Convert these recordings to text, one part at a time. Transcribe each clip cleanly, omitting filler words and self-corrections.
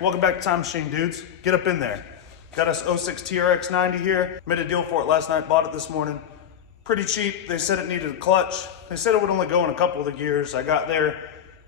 Welcome back to Time Machine, dudes. Get up in there. Got us 06 TRX90 here. Made a deal for it last night, bought it this morning. Pretty cheap. They said it needed a clutch. They said it would only go in a couple of the gears. I got there,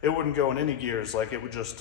it wouldn't go in any gears. Like it would just,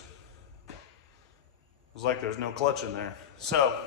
it was like there's no clutch in there. So,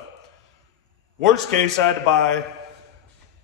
worst case, I had to buy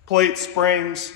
plates, springs,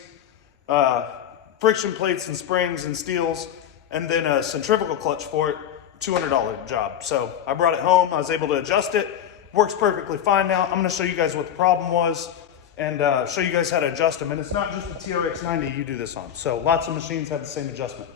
friction plates and springs and steels, and then a centrifugal clutch for it. $200 job. So I brought it home. I was able to adjust it. Works perfectly fine now. I'm going to show you guys what the problem was and show you guys how to adjust them. And it's not just the TRX90 you do this on. So lots of machines have the same adjustment.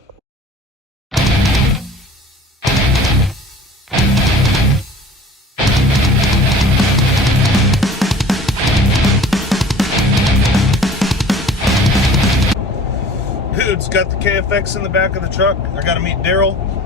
Dude's got the KFX in the back of the truck. I got to meet Daryl.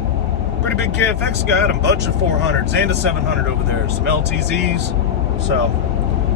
Pretty big KFX guy. I had a bunch of 400s and a 700 over there. Some LTZs. So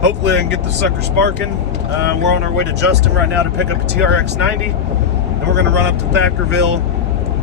hopefully I can get the sucker sparking. We're on our way to Justin right now to pick up a TRX90. And we're going to run up to Thackerville,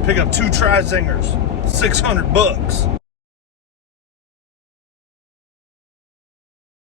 pick up 2 Tri-Zingers. $600.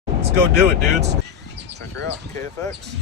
Let's go do it, dudes. Check her out. KFX.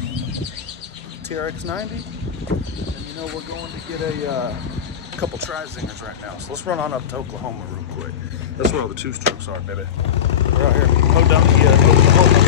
TRX90. And you know we're going to get a couple Tri-Zingers right now. So let's run on up to Oklahoma real quick. That's where all the 2-strokes are, baby. We're out here. Go down to Oklahoma.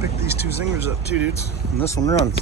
Pick these 2 Zingers up too, dudes. And this one runs.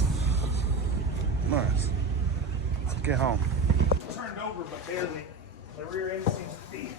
Nice. Let's get home. Turned over, but barely. The rear end seems to be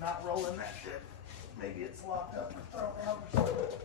not rolling that shit. Maybe it's locked up or thrown out or something.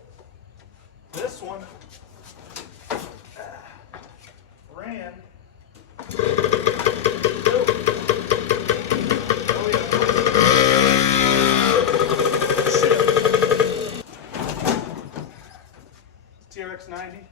This one ran. Oh yeah. Shit. TRX90.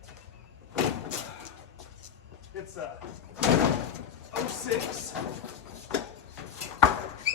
It's a 06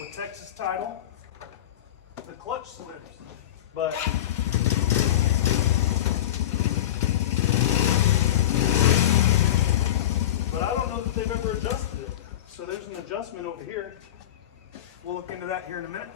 with Texas title. The clutch slips, but I don't know that they've ever adjusted it. So there's an adjustment over here. We'll look into that here in a minute.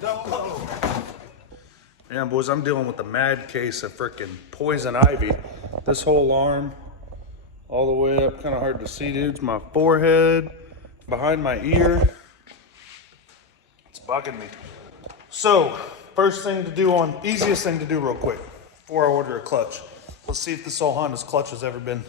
Dolo. Yeah, boys, I'm dealing with a mad case of freaking poison ivy. This whole arm, all the way up, kind of hard to see, dudes. My forehead, behind my ear. It's bugging me. So, first thing to do easiest thing to do real quick. Before I order a clutch. Let's see if this old Honda's clutch has ever been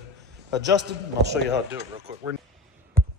adjusted, and I'll show you how to do it real quick.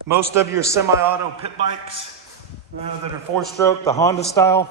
Most of your semi-auto pit bikes that are 4-stroke, the Honda style.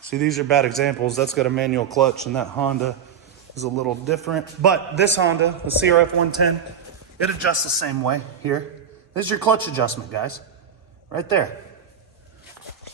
See, these are bad examples. That's got a manual clutch, and that Honda is a little different. But this Honda, the CRF 110, it adjusts the same way here. This is your clutch adjustment, guys. Right there.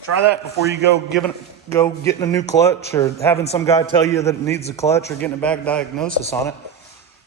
Try that before you go getting a new clutch or having some guy tell you that it needs a clutch or getting a bad diagnosis on it.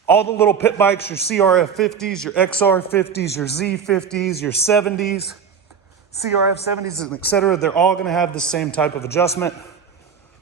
All the little pit bikes, your CRF 50s, your XR 50s, your Z 50s, your 70s, CRF 70s, etc., they're all going to have the same type of adjustment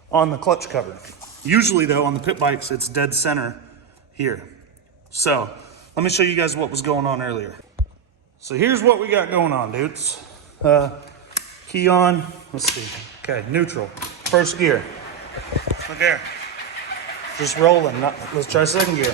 on the clutch cover. Usually, though, on the pit bikes, it's dead center here. So let me show you guys what was going on earlier. So here's what we got going on, dudes. Key on, let's see. Okay, neutral, first gear. Look there, just rolling. Let's try second gear,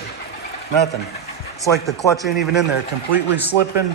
nothing. It's like the clutch ain't even in there, completely slipping.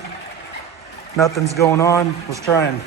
Nothing's going on. Let's try and,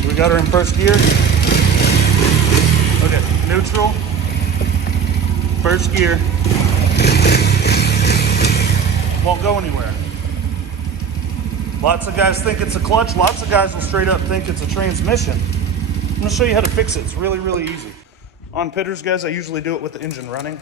so we got her in first gear. Okay, neutral, first gear. Won't go anywhere. Lots of guys think it's a clutch. Lots of guys will straight up think it's a transmission. I'm gonna show you how to fix it. It's really, really easy. On pitters, guys, I usually do it with the engine running.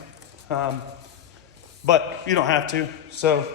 But you don't have to. So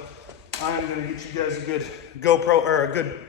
I'm gonna get you guys a good GoPro or a good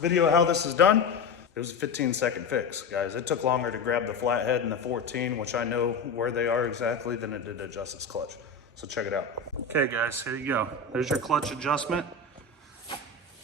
video of how this is done. It was a 15-second fix, guys. It took longer to grab the flathead and the 14, which I know where they are exactly, than it did to adjust its clutch. So check it out. Okay, guys, here you go. There's your clutch adjustment.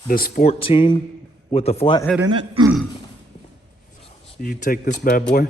This 14 with the flathead in it. So you take this bad boy,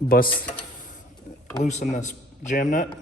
loosen this jam nut,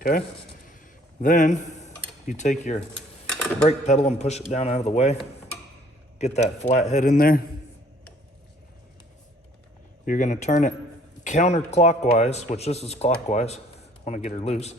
okay? Then you take your brake pedal and push it down out of the way. Get that flat head in there. You're gonna turn it counterclockwise, which this is clockwise. I wanna get her loose.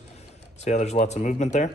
See how there's lots of movement there?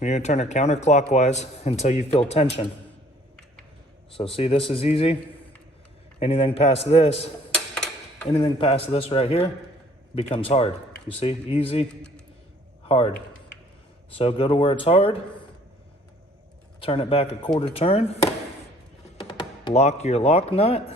You're gonna turn her counterclockwise until you feel tension. So see, this is easy. Anything past this right here becomes hard. You see, easy, hard. So go to where it's hard, turn it back a quarter turn, lock your lock nut.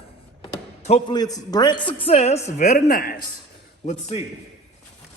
Hopefully it's great success, very nice. Let's see.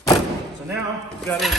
So now, got her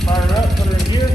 fired up, put her in gear.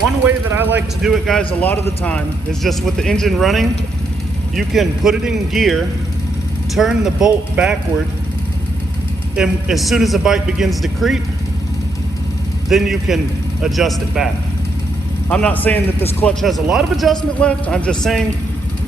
One way that I like to do it, guys, a lot of the time, is just with the engine running, you can put it in gear, turn the bolt backward, and as soon as the bike begins to creep, then you can adjust it back. I'm not saying that this clutch has a lot of adjustment left, I'm just saying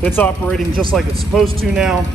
it's operating just like it's supposed to now,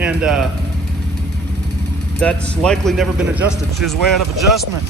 and that's likely never been adjusted. She's way out of adjustment.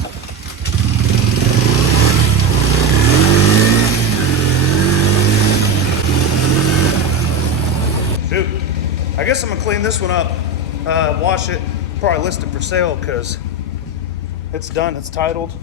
Dude, I guess I'm gonna clean this one up, wash it, probably list it for sale because it's done, it's titled,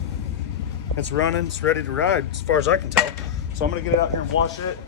it's running, it's ready to ride as far as I can tell. So I'm gonna get it out here and wash it.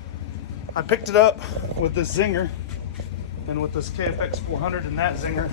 I picked it up with this zinger and with this KFX 400 and that zinger.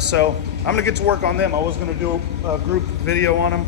So I'm gonna get to work on them. I was gonna do a group video on them,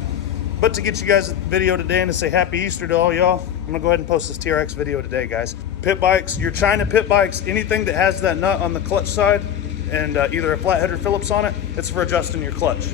but to get you guys a video today and to say happy Easter to all y'all, I'm gonna go ahead and post this TRX video today, guys. Pit bikes, your China pit bikes, anything that has that nut on the clutch side and either a flathead or Phillips on it, it's for adjusting your clutch.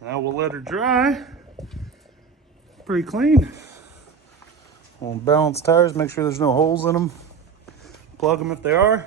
Now we'll let her dry. Pretty clean. We'll balance tires, make sure there's no holes in them. Plug them if they are.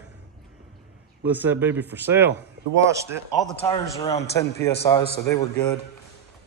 List that baby for sale. We washed it. All the tires are around 10 PSI, so they were good.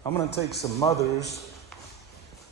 I'm gonna take some mothers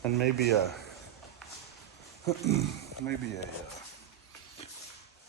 and maybe a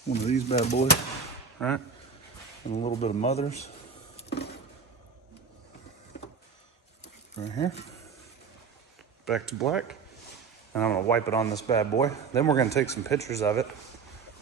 one of these bad boys, right? And a little bit of mothers. Right here. Back to black. And I'm gonna wipe it on this bad boy. Then we're gonna take some pictures of it.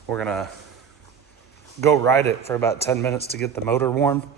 We're gonna go ride it for about 10 minutes to get the motor warm. Then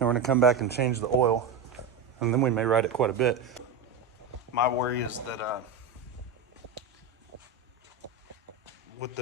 we're gonna come back and change the oil. And then we may ride it quite a bit. My worry is that with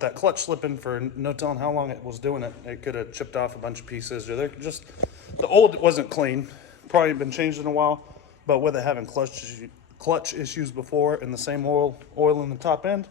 that clutch slipping for no telling how long it was doing it, it could have chipped off a bunch of pieces, or the oil wasn't clean. Probably been changed in a while, but with it having clutch issues before and the same oil in the top end,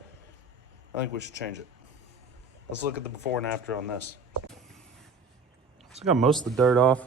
I think we should change it. Let's look at the before and after on this. So I got most of the dirt off.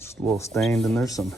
Just a little stained, and there's some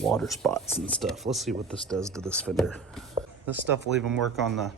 water spots and stuff. Let's see what this does to this fender. This stuff will even work on the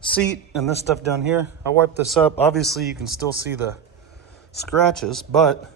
seat, and this stuff down here. I wiped this up. Obviously you can still see the scratches, but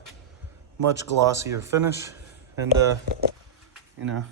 much glossier finish. And you know,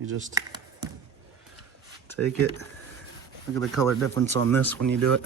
you just take it. Look at the color difference on this when you do it,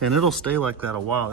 and it'll stay like that a while.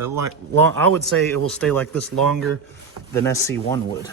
I would say it will stay like this longer than SC1 would.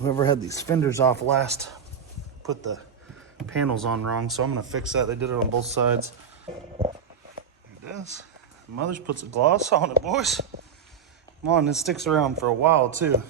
Whoever had these fenders off last put the panels on wrong, so I'm gonna fix that. They did it on both sides. There it is. Mother's puts a gloss on it, boys. Come on, it sticks around for a while too.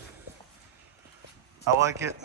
I like it.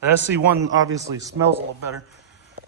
The SC1 obviously smells a little better,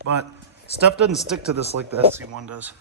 but stuff doesn't stick to this like the SC1 does.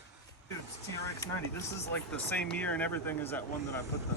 Dude, it's TRX90. This is like the same year and everything as that one that I put the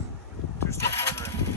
two-stroke motor in.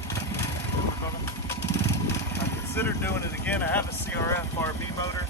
I considered doing it again. I have a CRF RB motor,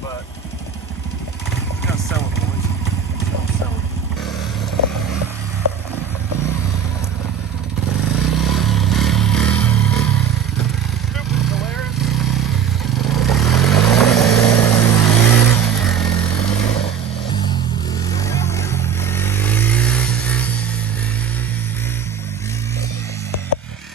but we gotta sell it, boys. Gotta sell it.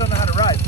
don't know how to ride.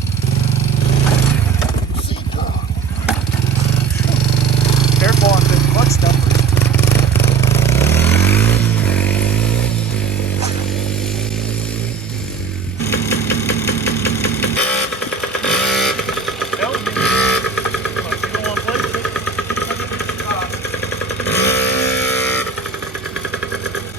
Careful on the clutch stuff.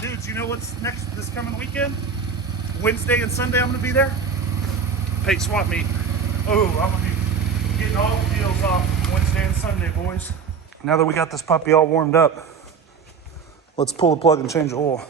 Dudes, you know what's next this coming weekend? Wednesday and Sunday I'm gonna be there. Pate swap meet. Oh, I'm gonna be getting all the deals off Wednesday and Sunday, boys. Now that we got this puppy all warmed up, let's pull the plug and change the oil.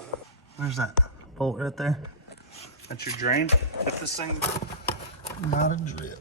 Where's that bolt right there? That's your drain. If this thing, Not a drip.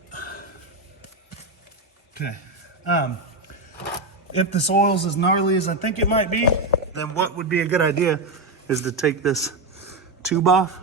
okay. If this oil's as gnarly as I think it might be, then what would be a good idea Is to take this tube off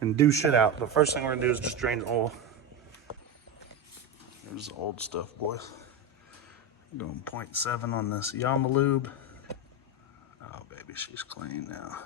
and do shit out. The first thing we're gonna do is just drain the oil. There's the old stuff, boys. Going 0.7 on this Yamalube. Oh, baby, she's clean now.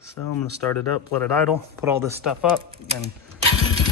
So I'm gonna start it up, let it idle, put all this stuff up, and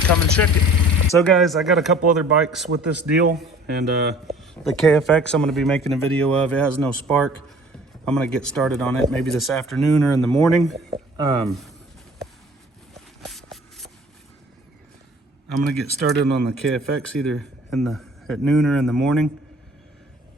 come and check it. So guys, I got a couple other bikes with this deal, and the KFX I'm gonna be making a video of. It has no spark. I'm gonna get started on it maybe this afternoon or in the morning. I'm gonna get started on the KFX either at noon or in the morning.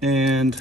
And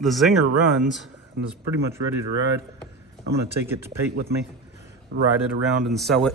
the Zinger runs and is pretty much ready to ride. I'm gonna take it to Pate with me, ride it around and sell it,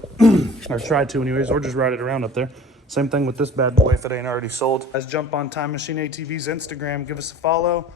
or try to anyways, or just ride it around up there. Same thing with this bad boy if it ain't already sold. Guys, jump on Time Machine ATV's Instagram, give us a follow.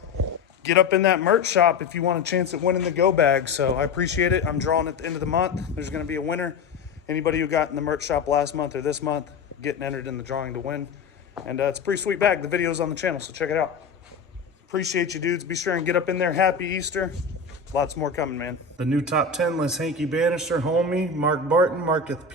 Get up in that merch shop if you want a chance at winning the go bag. So I appreciate it. I'm drawing at the end of the month. There's gonna be a winner. Anybody who got in the merch shop last month or this month, getting entered in the drawing to win. And it's a pretty sweet bag. The video's on the channel, so check it out. Appreciate you, dudes. Be sure and get up in there. Happy Easter. Lots more coming, man. The new top 10 list: Hanky Bannister, Homie, Mark Barton, Markeith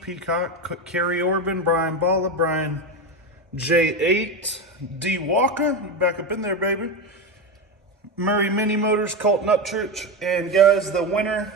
Peacock, Kerry Orban, Brian Balla, Brian J8, D Walker, back up in there, baby. Murray Mini Motors, Colton Upchurch, and guys, the winner,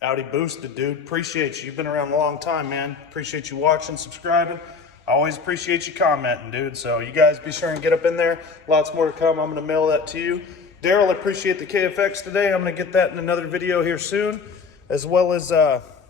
Audi Boosted, dude. Appreciate you. You've been around a long time, man. Appreciate you watching, subscribing. I always appreciate you commenting, dude. So you guys be sure and get up in there. Lots more to come. I'm gonna mail that to you. Daryl, I appreciate the KFX today. I'm gonna get that in another video here soon, as well as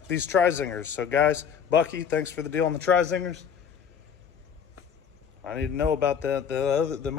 these Tri-Zingers. So guys, Bucky, thanks for the deal on the Tri-Zingers. I need to know about the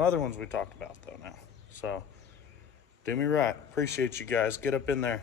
other ones we talked about though now. So do me right. Appreciate you guys. Get up in there.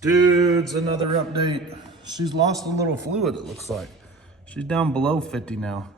Dudes, another update. She's lost a little fluid, it looks like. She's down below 50 now.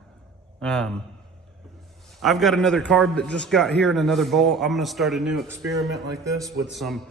I've got another carb that just got here and another bowl. I'm gonna start a new experiment like this with some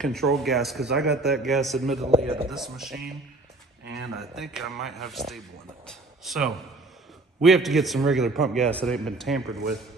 controlled gas, because I got that gas admittedly out of this machine, and I think I might have stable in it. So we have to get some regular pump gas that ain't been tampered with.